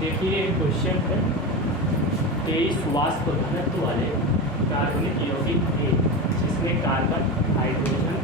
देखिए एक क्वेश्चन है 23 वाष्प घनत्व वाले कार्बनिक यौगिक है जिसमें कार्बन, हाइड्रोजन,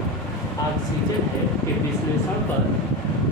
ऑक्सीजन है के विश्लेषण पर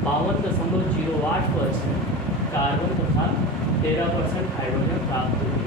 52.08% कार्बन तथा 13% हाइड्रोजन प्राप्त हुए।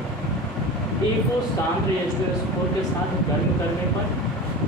ए को सांद्र H2SO4 के साथ गर्म करने पर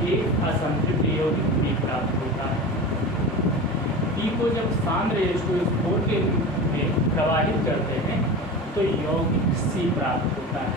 एक असंतृप्त यौगिक B प्राप्त होता है। B को जब सांद्र H2SO4 के में प्रवाहित करते हैं तो यौगिक C प्राप्त होता है,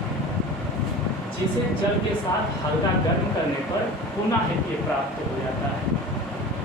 जिसे जल के साथ हल्का गर्म करने पर पुनः ये प्राप्त हो जाता है।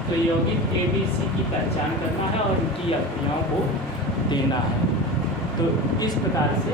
तो यौगिक ABC की पहचान करना है और इनकी अभिक्रियाओं को देना है। तो इस प्रकार से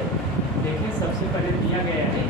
देखें, सबसे पहले दिया गया है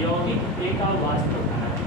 यौगिक A का वाष्प घनत्व,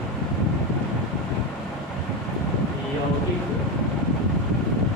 यौगिक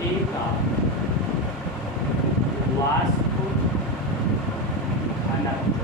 A का वाष्प घनत्व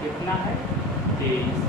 कितना है 23।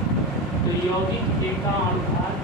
तो यौगिक A का अनुभाग,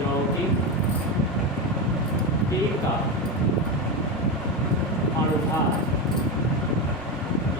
यौगिक A का अनुभाग,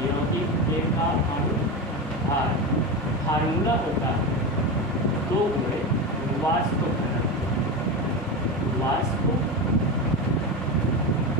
यौगिक A का अनुभाग फार्मूला होता है 2 गुणे वाष्प घनत्व, वाष्प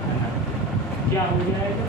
घनत्व क्या हो जाएगा,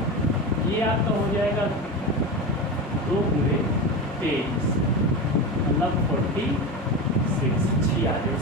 ये आपका हो जाएगा 2 गुणे 23 मतलब 46।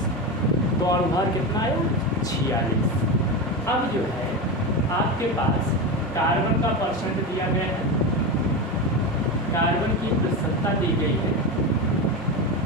तो अनुभाग कितना है 46। अब जो है आपके पास कार्बन का परसेंट दिया गया है, कार्बन की प्रतिशतता दी गई है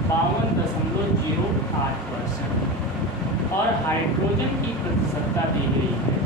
52.08% और हाइड्रोजन की प्रतिशतता दी गई है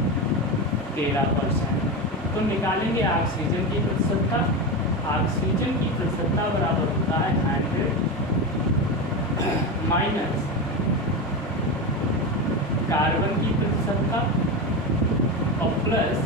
13%। तो निकालेंगे ऑक्सीजन की प्रतिशतता। ऑक्सीजन की प्रतिशतता बराबर होता है 100 माइनस कार्बन की प्रतिशतता और प्लस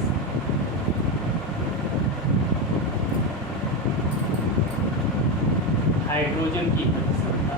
हाइड्रोजन की प्रतिशतता।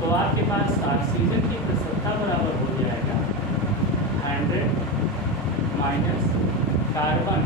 तो आपके पास ऑक्सीजन की प्रतिशतता बराबर हो जाएगा 100 माइनस कार्बन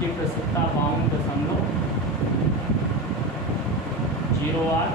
की प्रतिशतता 52.08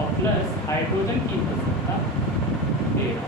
और प्लस हाइड्रोजन की प्रतिशतता 13।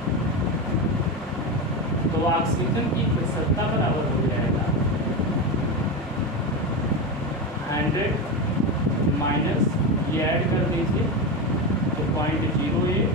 तो ऑक्सीजन की प्रतिशतता बराबर हो जाएगा 100 माइनस ये ऐड कर दीजिए तो 0.08,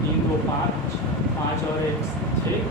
3 2 5, 5 और 1 6,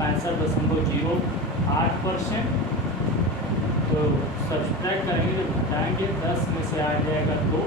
65.08%। तो सब्सट्रैक्ट करेंगे जब घटाएंगे 10 में से आ जाएगा 2,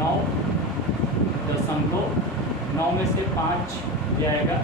9.9 में से 5 जाएगा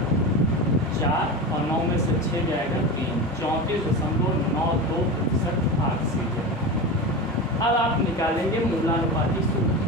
4 और 9 में से 6 जाएगा 3, 34.92% ऑक्सीजन। अब आप निकालेंगे मूलानुपाती सूत्र।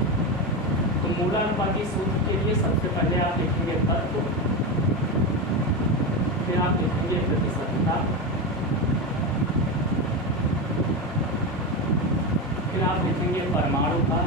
तो मूलानुपाती सूत्र के लिए सबसे पहले आप लिखेंगे तत्व, फिर आप लिखेंगे प्रतिशतता, फिर आप लिखेंगे परमाणु का,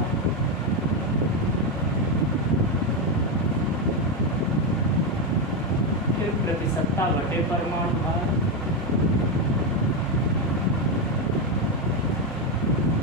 फिर प्रतिशतता बटे परमाणु भार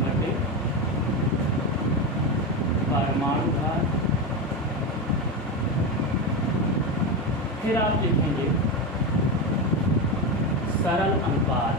बटे परमाणु भार, फिर आप लिखेंगे सरल अनुपात,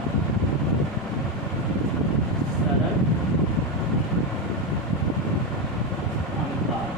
सरल अनुपात।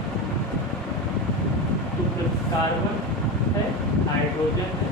तो कार्बन है, हाइड्रोजन है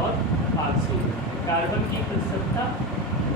और ऑक्सीजन। कार्बन की प्रतिशतता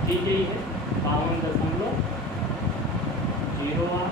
दी गई है 52.08,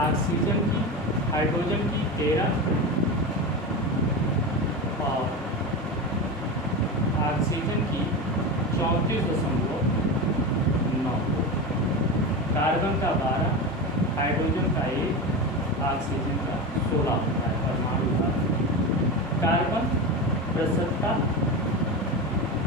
ऑक्सीजन की, हाइड्रोजन की 13 और ऑक्सीजन की 34.9, कार्बन का 12, हाइड्रोजन का 1, ऑक्सीजन का 16 होता है परमाणु का। कार्बन प्रतिशतता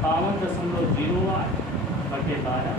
52.08 बटे 12,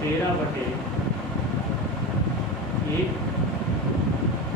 13 बटे 1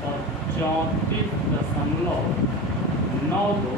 और 34.92/16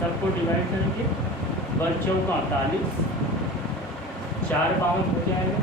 सबको डिवाइड करेंगे। बच्चों का 48, 4 बाउंड हो जाएगा।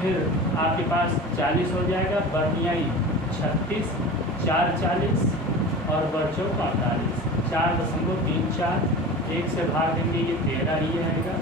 फिर आपके पास 40 हो जाएगा, बर्नियाई 36, 4 40 और बच्चों का 48, 4.34। 1 से भाग देंगे ये 13 ही आएगा।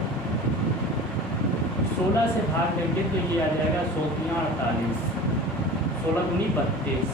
16 से भाग देंगे तो ये आ जाएगा 16×48, 16 दूनी 32,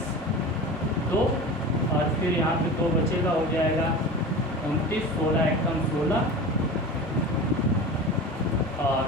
2 और फिर यहाँ पे 2 बचेगा, हो जाएगा 29, 16 एकम 16 और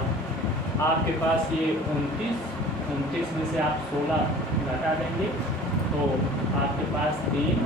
आपके पास ये 29 में से आप 16 घटा देंगे तो आपके पास 3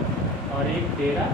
और 1 13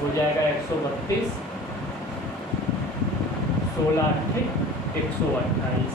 हो जाएगा 132, 16 128।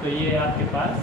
तो ये आपके पास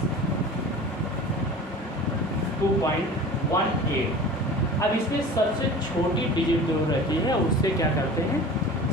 2.18। अब इसमें सबसे छोटी डिजिट जो रहती है उससे क्या करते हैं,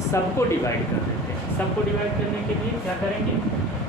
सबको डिवाइड कर देते हैं। सबको डिवाइड करने के लिए क्या करेंगे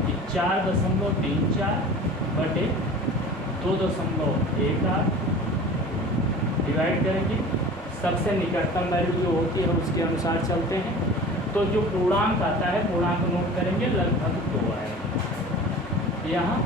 कि 4.34/2.18 डिवाइड करेंगे। सबसे निकटतम वैल्यू जो होती है उसके अनुसार चलते हैं। तो जो पूर्णांक आता है पूर्णांक नोट करेंगे, लगभग 2 आएगा। यहाँ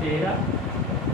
13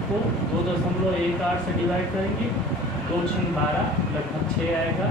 को 2.18 से डिवाइड करेंगे, 2 6 12 लगभग 6 आएगा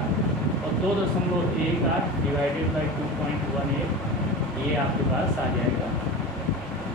और 2.18 डिवाइडेड बाई 2.18 ये आपके पास आ जाएगा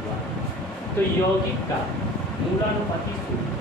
1। तो यौगिक का मूलानुपाती सूत्र,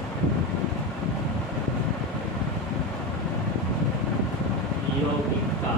यौगिक का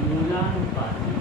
मूलानुपाती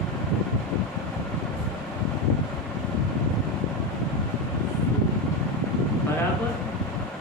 बराबर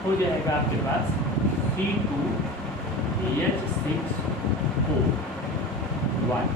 हो जाएगा आपके पास C2H6O1।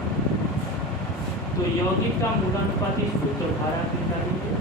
तो यौगिक का मूलानुपाती सूत्र भार आप निकालेंगे।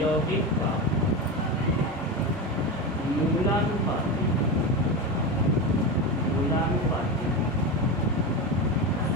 यौगिक का मूलानुपाती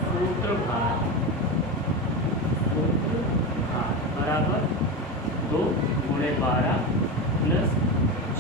सूत्र भार बराबर 2 × 12 प्लस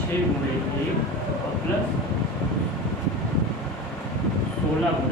6 × 1 और प्लस 16 ×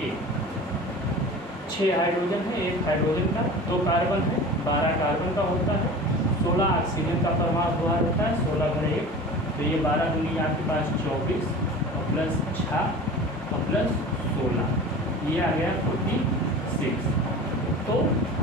1। 6 हाइड्रोजन है, 1 हाइड्रोजन का, 2 कार्बन है, 12 कार्बन का होता है, 16 ऑक्सीजन का परमाणु व्यवहार होता है, 16 × 1 तो ये 12 दूनी आपके पास 24 और प्लस 6 और प्लस 16 ये आ गया 46। तो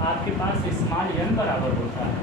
आपके पास स्मॉल n बराबर होता है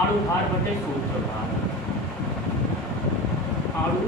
अणु भार बटे सूत्र भार। अणु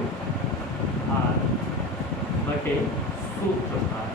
भार बटे सूत्र भार।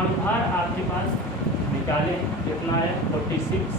अणु भार आपके पास निकालें कितना है 46,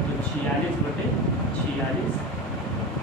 तो 46/46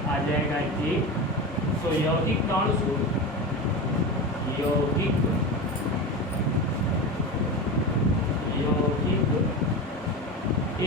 आ जाएगा 1। तो यौगिक का अणु सूत्र, यौगिक A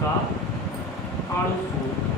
का अणु सूत्र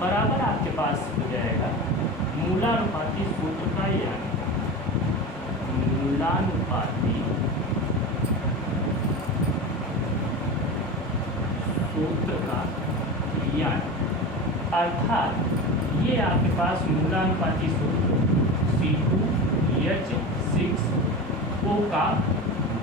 बराबर आपके पास हो जाएगा मूलानुपाती सूत्र का, यानी मूलानुपाती सूत्र का, यानी अर्थात ये आपके पास मूलानुपाती सूत्र C2H6O का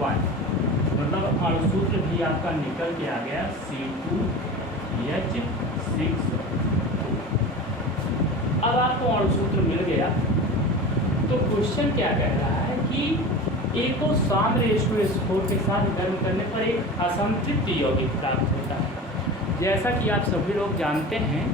1 मतलब अणुसूत्र भी आपका निकल के आ गया C2H6O। अब आपको अणुसूत्र मिल गया तो क्वेश्चन क्या कह रहा है कि A को साम्य H2SO4 के साथ गर्म करने पर एक असंतृप्त यौगिक प्राप्त होता है। जैसा कि आप सभी लोग जानते हैं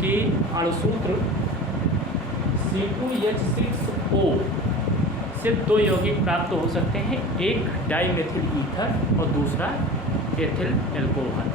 कि अणुसूत्र C2H6O से 2 यौगिक प्राप्त हो सकते हैं, एक डाईमेथिल ईथर और दूसरा एथिल एल्कोहल।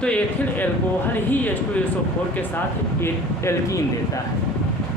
तो एथिल एल्कोहल ही H2SO4 के साथ एल्कीन देता है।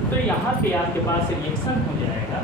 तो यहाँ पे आपके पास रिएक्शन हो जाएगा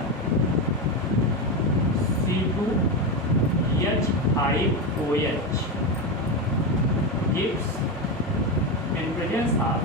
C2H5OH gives in presence of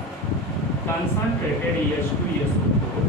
concentrated H2SO4,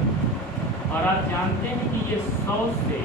और आप जानते हैं कि ये 100 से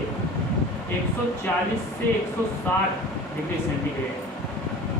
140 से 160 डिग्री सेंटीग्रेड,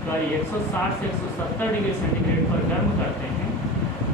सॉरी 160 से 170 डिग्री सेंटीग्रेड पर गर्म करते हैं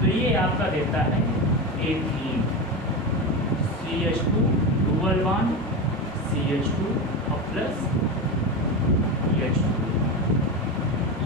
तो ये आपका देता है ethene, CH2 dual bond CH2 और प्लस H2।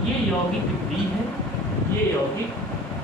ये यौगिक B है, ये यौगिक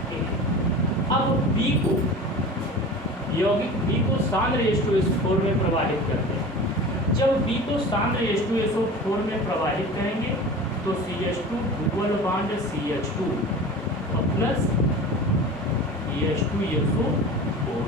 A है। अब B को, यौगिक B को सांद्र H2SO4 में प्रवाहित करते हैं। जब B को सांद्र H2SO4 में प्रवाहित करेंगे तो CH2 डुअल बॉन्ड CH2 और प्लस H2SO4,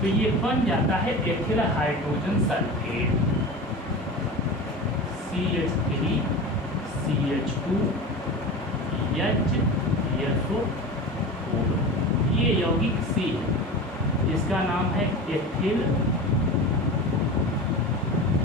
तो ये बन जाता है ethyl hydrogen sulphate, CH3 CH2 HSO4। ये यौगिक C है, इसका नाम है एथिल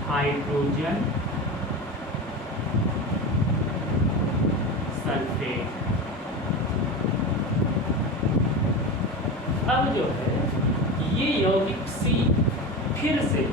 हाइड्रोजन सल्फेट। अब जो है ये यौगिक C फिर से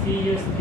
CH3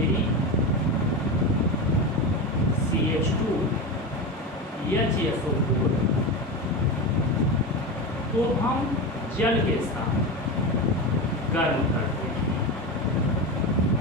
CH2 HSO4 तो हम जल के साथ गर्म कर देंगे,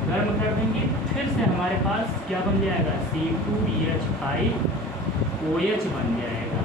गर्म कर देंगे, फिर से हमारे पास क्या बन जाएगा, C2H5OH बन जाएगा,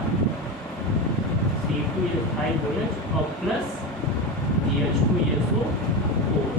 C2H5OH और प्लस H2SO4,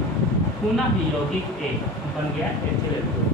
पुनः यौगिक A बन गया एथिल एल्कोहल।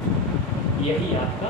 यही आपका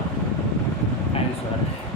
आंसर है।